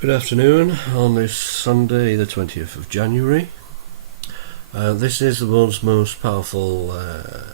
Good afternoon on this Sunday the 20th of January. This is the world's most powerful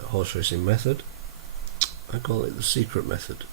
horse racing method. I call it the secret method.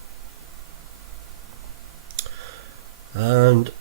And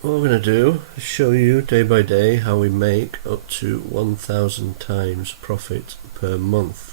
what we're going to do is show you day by day how we make up to 1,000 times profit per month.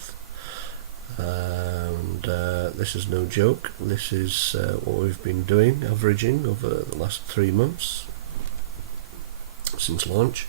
And this is no joke. This is what we've been doing, averaging over the last 3 months since launch,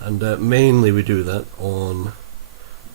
and mainly we do that on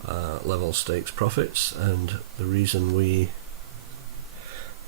level stakes profits. And the reason we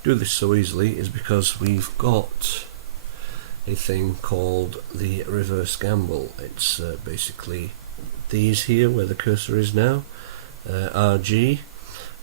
do this so easily is because we've got a thing called the reverse gamble. It's basically these here where the cursor is now, RG.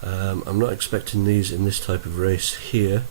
I'm not expecting these in this type of race here,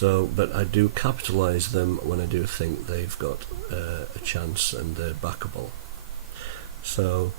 but I do capitalise them when I do think they've got a chance and they're backable. So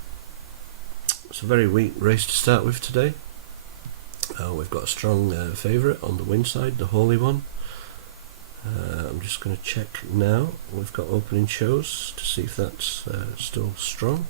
it's a very weak race to start with today. We've got a strong favourite on the win side, the Holy One. I'm just going to check now. We've got opening shows to see if that's still strong.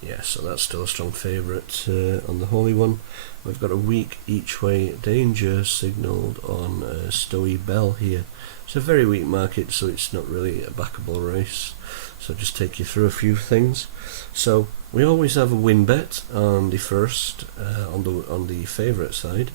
Yeah, so that's still a strong favourite on the Holy One. We've got a weak each way danger signalled on Stowy Bell here. It's a very weak market, so it's not really a backable race. So I'll just take you through a few things. So we always have a win bet on the first, on the favourite side,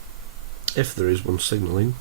if there is one signalling.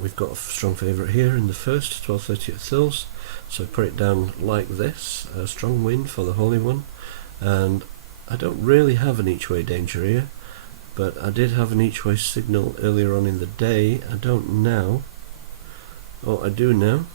We've got a strong favourite here in the first, 12.30 at Thills. So put it down like this, a strong win for the Holy One. And I don't really have an each way danger here, but I did have an each way signal earlier on in the day. I don't now. Oh, I do now.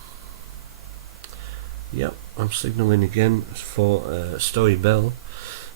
Yep, I'm signalling again for Stowy Bell.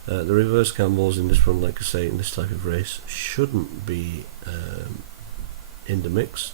The reverse gambles in this one, like I say, in this type of race shouldn't be in the mix,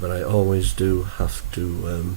but I always do have to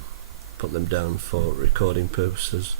put them down for recording purposes,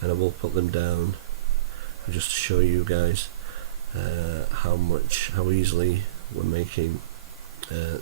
and I will put them down just to show you guys how easily we're making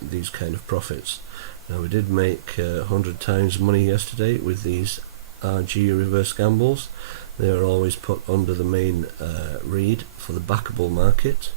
these kind of profits. Now, we did make 100 times money yesterday with these RG reverse gambles. They are always put under the main read for the backable market.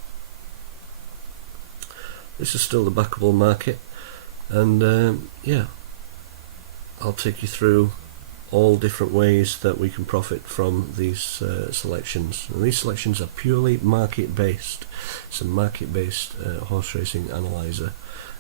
This is still the backable market, and yeah, I'll take you through all different ways that we can profit from these selections. And these selections are purely market based. It's a market based horse racing analyzer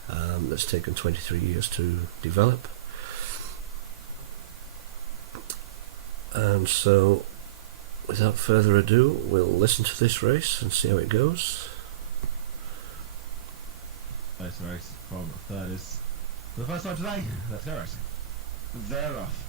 that's taken 23 years to develop. And so without further ado, we'll listen to this race and see how it goes. First race from third is for the first time today. Let's go racing. They're off.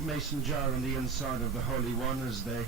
Mason Jar on the inside of the Holy One as they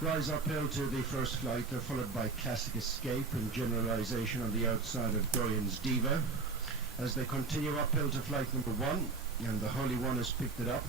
rise uphill to the first flight. They're followed by Classic Escape and Generalization on the outside of Doyen's Diva. As they continue uphill to flight number 1, and the Holy One has picked it up,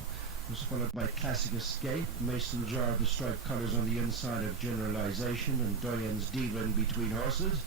was followed by Classic Escape, Mason Jar, the striped colours on the inside of Generalization, and Doyen's Diva in between horses.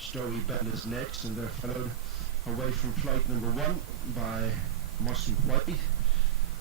Stowy Bell is next, and they're followed away from flight number 1 by Mossy White.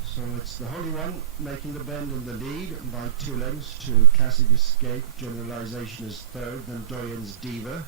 So it's the Holy One making the bend in the lead by 2 lengths to Classic Escape. Generalization is third, then Doyen's Diva.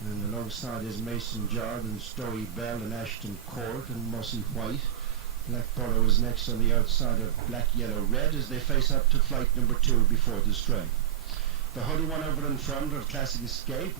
And alongside is Mason Jar, then Stowy Bell and Ashton Court and Mossy White. Black Polo is next on the outside of Black, Yellow, Red as they face up to flight number 2 before the straight. The Holy One over in front of Classic Escape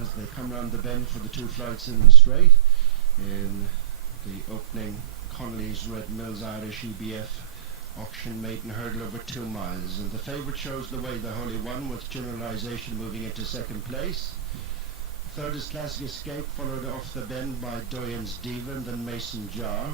as they come round the bend for the 2 flights in the straight. In the opening, Connolly's Red Mills Irish EBF auction maiden hurdle over 2 miles, and the favourite shows the way, the Holy One, with Generalization moving into second place. Third is Classic Escape, followed off the bend by Doyen's Diva and then Mason Jar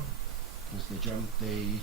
as they jump the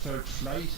third flight,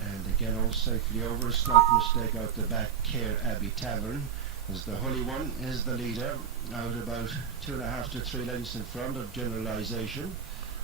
and again all safely over. A slight mistake out the back, Care Abbey Tavern, as the Holy One is the leader, out about 2.5 to 3 lengths in front of Generalization.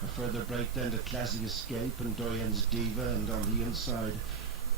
A further break then to Classic Escape and Doyen's Diva, and on the inside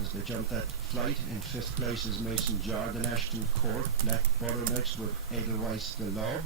as they jump that flight. In 5th place is Mason Jar, then Ashton Court, Black Bottlenecks with Edelweiss the Lob,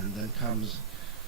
and then comes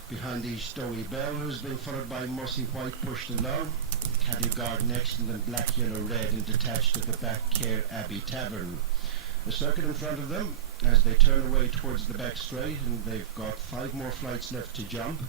behind the Stowy Bell, who's been followed by Mossy White pushed along, Caddy Guard next, and then Black Yellow Red, and detached at the back Care Abbey Tavern. The circuit in front of them as they turn away towards the back straight, and they've got 5 more flights left to jump,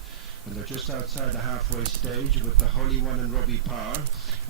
and they're just outside the halfway stage with the Holy One and Robbie Power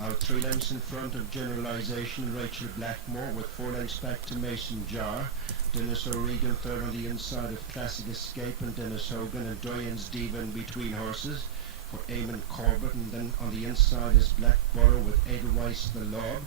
out 3 lengths in front of Generalization and Rachel Blackmore, with 4 lengths back to Mason Jar. Dennis O'Regan third on the inside of Classic Escape, and Dennis Hogan and Doyen's Diva in between horses for Eamon Corbett, and then on the inside is Black Borough with Edelweiss the Lob,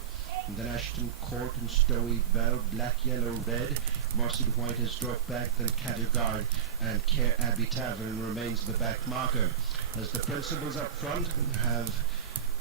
and then Ashton Court and Stowy Bell, Black Yellow Red. Mossy White has dropped back, then Cadogan and Care Abbey Tavern remains the back marker, as the principals up front have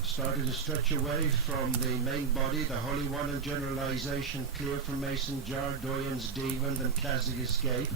started to stretch away from the main body. The Holy One and Generalization clear from Mason Jar, Doyen's Diva, and then Classic Escape.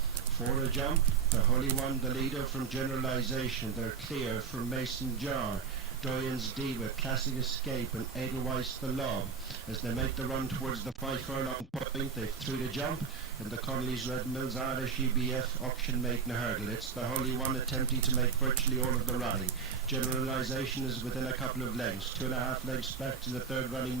For a jump, the Holy One, the leader from Generalization, they're clear from Mason Jar, Doyen's Diva, Classic Escape, and Edelweiss the Lob. As they make the run towards the 5 furlong point, they've 3 to jump, and the Connolly's Red Mills Irish EBF Auction Mate in a hurdle. It's the Holy One attempting to make virtually all of the running. Generalization is within a couple of lengths, 2.5 lengths back to the 3rd running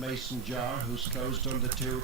Mason Jar, who's closed on the 2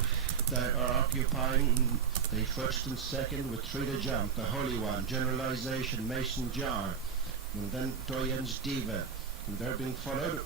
that are occupying the 1st and 2nd with 3 to jump. The Holy One, Generalization, Mason Jar, and then Doyen's Diva. And they're being followed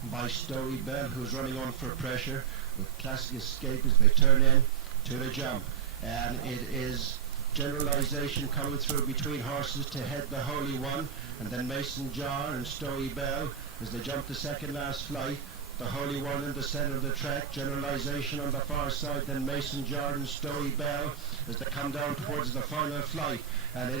by Stowy Bell, who's running on for pressure with Classic Escape as they turn in to the jump. And it is Generalization coming through between horses to head the Holy One, and then Mason Jar and Stowy Bell as they jump the 2nd last flight. The Holy One in the centre of the track, Generalization on the far side, then Mason Jar and Stowy Bell as they come down towards the final flight. And it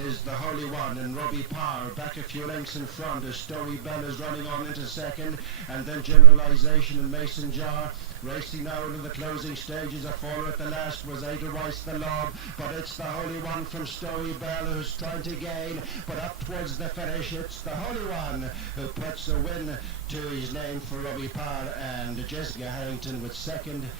is the Holy One and Robbie Power back a few lengths in front as Stowy Bell is running on into 2nd, and then Generalization and Mason Jar racing now into the closing stages. A faller at the last was Edelweiss the Lob, but it's the Holy One from Stowy Bell who's trying to gain, but up towards the finish it's the Holy One who puts a win to his name for Robbie Power and Jessica Harrington with 2nd.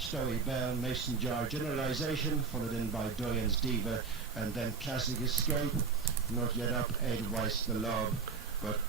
Stowy Bell, Mason Jar, Generalization, followed in by Doyen's Diva, and then Classic Escape, not yet up, Edelweiss the Lob, but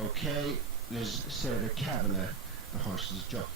okay, there's Sarah Kavanagh, the horse's jockey.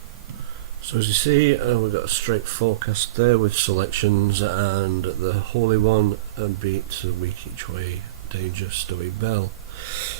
So as you see, we've got a straight forecast there with selections, and the Holy One beat a week each way danger Stowy Bell,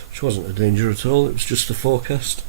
which wasn't a danger at all, it was just a forecast.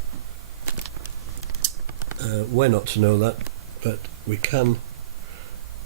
We're not to know that, but we can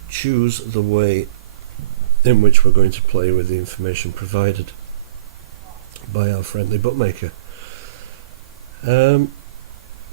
choose the way in which we're going to play with the information provided by our friendly bookmaker. So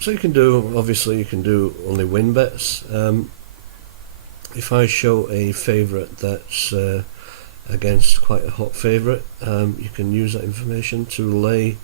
you can do, obviously you can do only win bets. If I show a favourite that's against quite a hot favourite, you can use that information to lay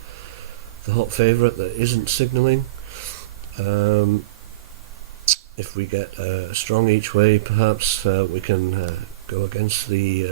the hot favourite that isn't signalling. If we get a strong each way, perhaps we can go against the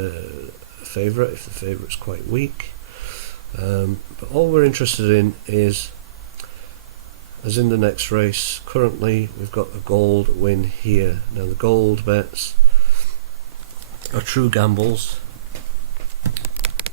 favourite if the favourite's quite weak. But all we're interested in is, as in the next race, currently we've got a gold win here. Now the gold bets are true gambles,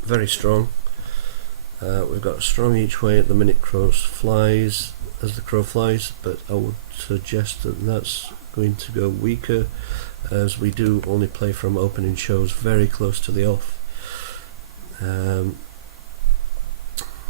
very strong. We've got a strong each way at the minute as the crow flies, but I would suggest that that's going to go weaker, as we do only play from opening shows very close to the off. The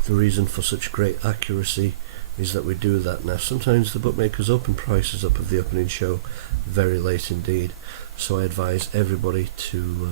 reason for such great accuracy is that we do that. Now sometimes the bookmakers open prices up of the opening show very late indeed, so I advise everybody to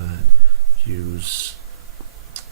use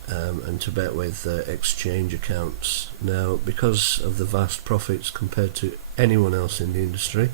and to bet with exchange accounts. Now, because of the vast profits compared to anyone else in the industry,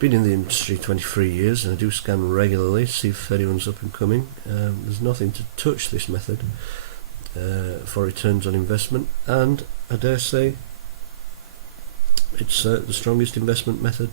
been in the industry 23 years and I do scan regularly to see if anyone's up and coming, there's nothing to touch this method for returns on investment, and I dare say it's the strongest investment method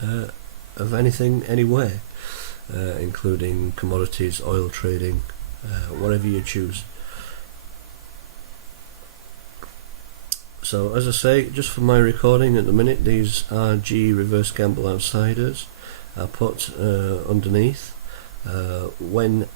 of anything anywhere, including commodities, oil trading, whatever you choose. So as I say, just for my recording at the minute, these RG Reverse Gamble Outsiders are put underneath. When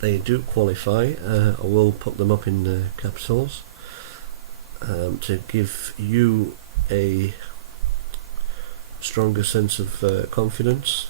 they do qualify, I will put them up in capitals to give you a stronger sense of confidence.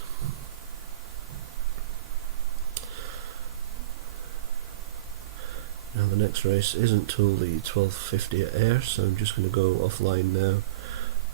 Now the next race isn't till the 12:50 at air, so I'm just going to go offline now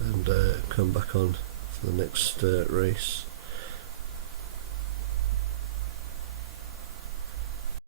and come back on for the next race.